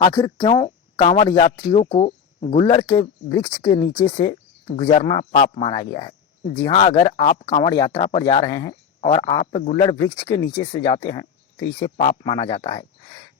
आखिर क्यों कांवड़ यात्रियों को गुल्लड़ के वृक्ष के नीचे से गुजरना पाप माना गया है? जी हाँ, अगर आप कांवड़ यात्रा पर जा रहे हैं और आप गुल्लड़ वृक्ष के नीचे से जाते हैं तो इसे पाप माना जाता है।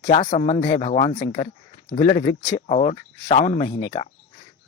क्या संबंध है भगवान शंकर, गुल्लड़ वृक्ष और सावन महीने का?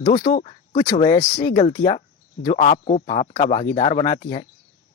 दोस्तों, कुछ वैसी गलतियाँ जो आपको पाप का भागीदार बनाती है,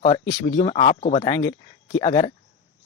और इस वीडियो में आपको बताएंगे कि अगर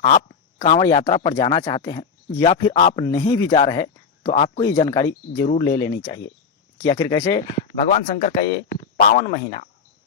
आप कांवड़ यात्रा पर जाना चाहते हैं या फिर आप नहीं भी जा रहे तो आपको ये जानकारी जरूर ले लेनी चाहिए कि आखिर कैसे भगवान शंकर का ये पावन महीना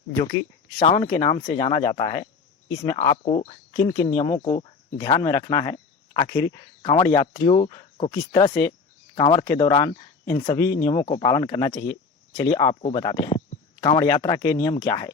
जो कि सावन के नाम से जाना जाता है, इसमें आपको किन किन नियमों को ध्यान में रखना है। आखिर कांवड़ यात्रियों को किस तरह से कांवड़ के दौरान इन सभी नियमों को पालन करना चाहिए, चलिए आपको बताते हैं। कांवड़ यात्रा के नियम क्या है?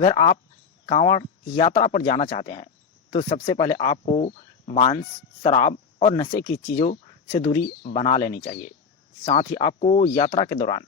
अगर आप कांवड़ यात्रा पर जाना चाहते हैं तो सबसे पहले आपको मांस, शराब और नशे की चीज़ों से दूरी बना लेनी चाहिए। साथ ही आपको यात्रा के दौरान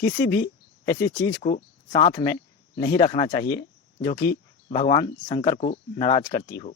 किसी भी ऐसी चीज़ को साथ में नहीं रखना चाहिए जो कि भगवान शंकर को नाराज करती हो।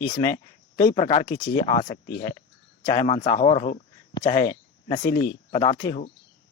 इसमें कई प्रकार की चीज़ें आ सकती है, चाहे मांसाहार हो, चाहे नशीली पदार्थें हो,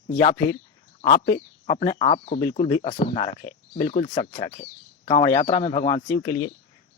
या फिर आप अपने आप को बिल्कुल भी अशुद्ध ना रखें, बिल्कुल स्वच्छ रखें। कांवड़ यात्रा में भगवान शिव के लिए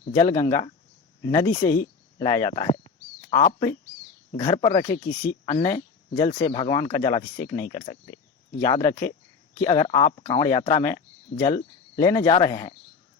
जल गंगा नदी से ही लाया जाता है। आप घर पर रखे किसी अन्य जल से भगवान का जलाभिषेक नहीं कर सकते। याद रखें कि अगर आप कांवड़ यात्रा में जल लेने जा रहे हैं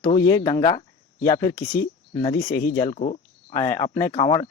तो ये गंगा या फिर किसी नदी से ही जल को अपने कांवड़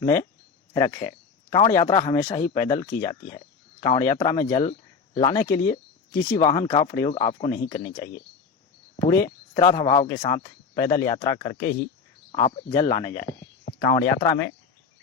में रखें। कांवड़ यात्रा हमेशा ही पैदल की जाती है। कांवड़ यात्रा में जल लाने के लिए किसी वाहन का प्रयोग आपको नहीं करनी चाहिए। पूरे श्रद्धा भाव के साथ पैदल यात्रा करके ही आप जल लाने जाएं। कांवड़ यात्रा में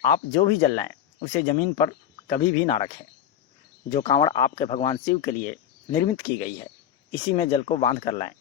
आप जो भी जल लाएं उसे ज़मीन पर कभी भी ना रखें। जो कांवड़ आपके भगवान शिव के लिए निर्मित की गई है, इसी में जल को बांध कर लाएं।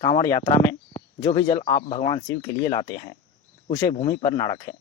कांवड़ यात्रा में जो भी जल आप भगवान शिव के लिए लाते हैं उसे भूमि पर ना रखें।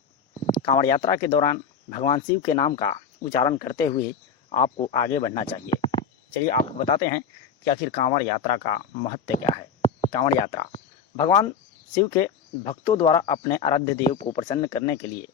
कांवड़ यात्रा के दौरान भगवान शिव के नाम का उच्चारण करते हुए आपको आगे बढ़ना चाहिए। चलिए आपको बताते हैं कि आखिर कांवड़ यात्रा का महत्व क्या है। कांवड़ यात्रा भगवान शिव के भक्तों द्वारा अपने आराध्य देव को प्रसन्न करने के लिए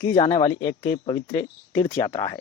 की जाने वाली एक पवित्र तीर्थ यात्रा है।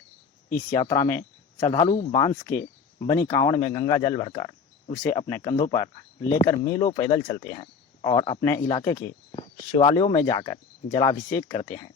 इस यात्रा में श्रद्धालु बांस के बनी कांवड़ में गंगा जल भरकर उसे अपने कंधों पर लेकर मीलों पैदल चलते हैं और अपने इलाके के शिवालयों में जाकर जलाभिषेक करते हैं।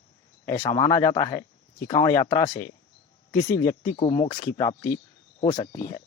ऐसा माना जाता है कि कांवड़ यात्रा से किसी व्यक्ति को मोक्ष की प्राप्ति हो सकती है।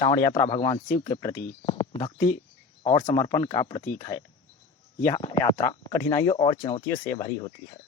कांवड़ यात्रा भगवान शिव के प्रति भक्ति और समर्पण का प्रतीक है। यह यात्रा कठिनाइयों और चुनौतियों से भरी होती है,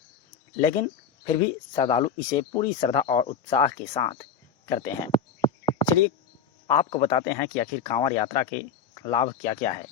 लेकिन फिर भी श्रद्धालु इसे पूरी श्रद्धा और उत्साह के साथ करते हैं। चलिए आपको बताते हैं कि आखिर कांवड़ यात्रा के लाभ क्या क्या है।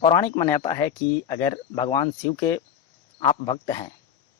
पौराणिक मान्यता है कि अगर भगवान शिव के आप भक्त हैं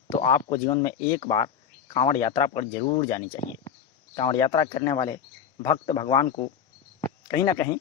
तो आपको जीवन में एक बार कांवड़ यात्रा पर जरूर जानी चाहिए। कांवड़ यात्रा करने वाले भक्त भगवान को कहीं ना कहीं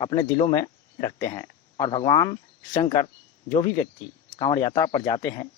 अपने दिलों में रखते हैं, और भगवान शंकर जो भी व्यक्ति कांवड़ यात्रा पर जाते हैं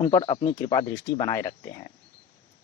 उन पर अपनी कृपा दृष्टि बनाए रखते हैं।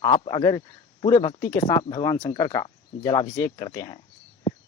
आप अगर पूरे भक्ति के साथ भगवान शंकर का जलाभिषेक करते हैं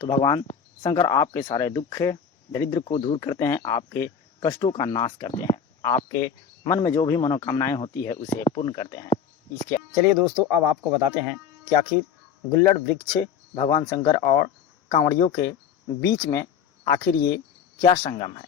तो भगवान शंकर आपके सारे दुख दरिद्र को दूर करते हैं, आपके कष्टों का नाश करते हैं, आपके मन में जो भी मनोकामनाएं होती है उसे पूर्ण करते हैं। इसके चलिए दोस्तों, अब आपको बताते हैं कि आखिर गुल्लड़ वृक्ष भगवान शंकर और कांवड़ियों के बीच में आखिर ये क्या संगम है।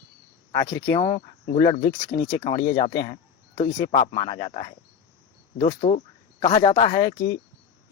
आखिर क्यों गुल्लड़ वृक्ष के नीचे कांवड़िए जाते हैं तो इसे पाप माना जाता है। दोस्तों, कहा जाता है कि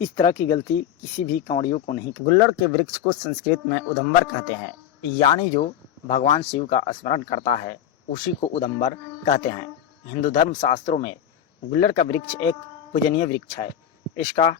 इस तरह की गलती किसी भी कांवड़ियों को नहीं। गुल्लड़ के वृक्ष को संस्कृत में उदंबर कहते हैं, यानी जो भगवान शिव का स्मरण करता है उसी को उदंबर कहते हैं। हिंदू धर्म शास्त्रों में गुल्लड़ का वृक्ष एक पूजनीय वृक्ष है। इसका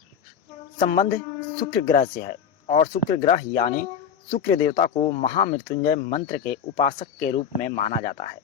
संबंध शुक्र ग्रह से है, और शुक्र ग्रह यानी शुक्र देवता को महामृत्युंजय मंत्र के उपासक के रूप में माना जाता है।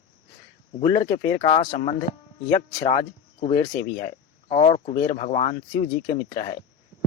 गुल्लड़ के पेड़ का संबंध यक्षराज कुबेर से भी है, और कुबेर भगवान शिव जी के मित्र है।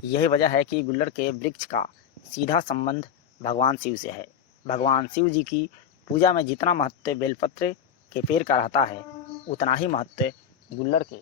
यही वजह है कि गुल्लड़ के वृक्ष का सीधा संबंध भगवान शिव से है। भगवान शिव जी की पूजा में जितना महत्व बेलपत्र के पेड़ का रहता है उतना ही महत्व गुल्लड़ के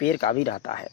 पेड़ का भी रहता है।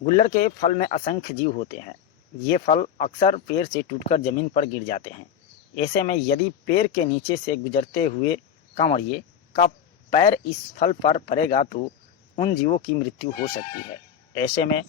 गुल्लड़ के फल में असंख्य जीव होते हैं। ये फल अक्सर पेड़ से टूटकर जमीन पर गिर जाते हैं। ऐसे में यदि पेड़ के नीचे से गुजरते हुए कांवड़िए का पैर इस फल पर पड़ेगा तो उन जीवों की मृत्यु हो सकती है। ऐसे में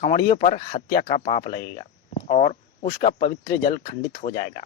कांवड़ियों पर हत्या का पाप लगेगा। और उसका पवित्र जल खंडित हो जाएगा।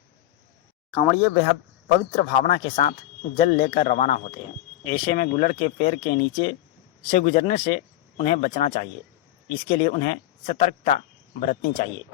कांवड़िए बेहद पवित्र भावना के साथ जल लेकर रवाना होते हैं। ऐसे में गुल्लड़ के पैर के नीचे से गुजरने से उन्हें बचना चाहिए। इसके लिए उन्हें सतर्कता बरतनी चाहिए।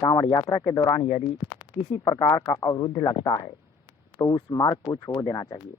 कांवड़ यात्रा के दौरान यदि किसी प्रकार का अवरुद्ध लगता है तो उस मार्ग को छोड़ देना चाहिए।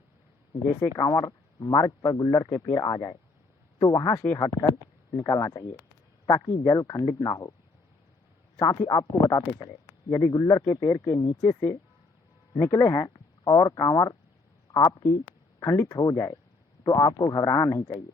जैसे कांवड़ मार्ग पर गुल्लड़ के पैर आ जाए तो वहां से हटकर निकलना चाहिए ताकि जल खंडित ना हो। साथ ही आपको बताते चले, यदि गुल्लड़ के पैर के नीचे से निकले हैं और कांवड़ आपकी खंडित हो जाए तो आपको घबराना नहीं चाहिए,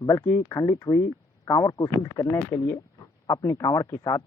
बल्कि खंडित हुई कांवड़ को शुद्ध करने के लिए अपनी कांवड़ के साथ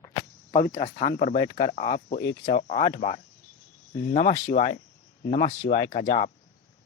पवित्र स्थान पर बैठकर आपको 108 बार नमः शिवाय का जाप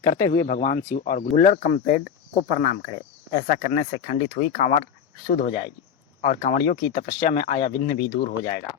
करते हुए भगवान शिव और गुल्लड़ कंपेड को प्रणाम करें। ऐसा करने से खंडित हुई कांवड़ शुद्ध हो जाएगी और कांवड़ियों की तपस्या में आया विघ्न भी दूर हो जाएगा।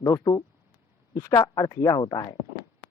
दोस्तों, इसका अर्थ यह होता है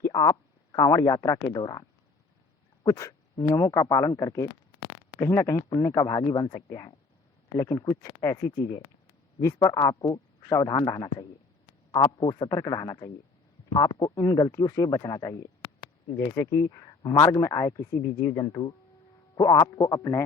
कि आप कांवड़ यात्रा के दौरान कुछ नियमों का पालन करके कहीं ना कहीं पुण्य का भागी बन सकते हैं, लेकिन कुछ ऐसी चीज़ें जिस पर आपको सावधान रहना चाहिए, आपको सतर्क रहना चाहिए, आपको इन गलतियों से बचना चाहिए। जैसे कि मार्ग में आए किसी भी जीव जंतु को आपको अपने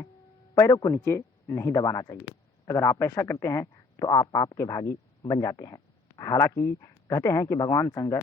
पैरों को नीचे नहीं दबाना चाहिए। अगर आप ऐसा करते हैं तो आप पाप के भागी बन जाते हैं। हालांकि कहते हैं कि भगवान शंकर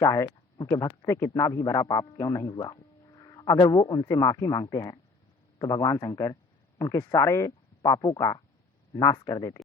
चाहे उनके भक्त से कितना भी बड़ा पाप क्यों नहीं हुआ हो, अगर वो उनसे माफ़ी मांगते हैं तो भगवान शंकर उनके सारे पापों का नाश कर देते।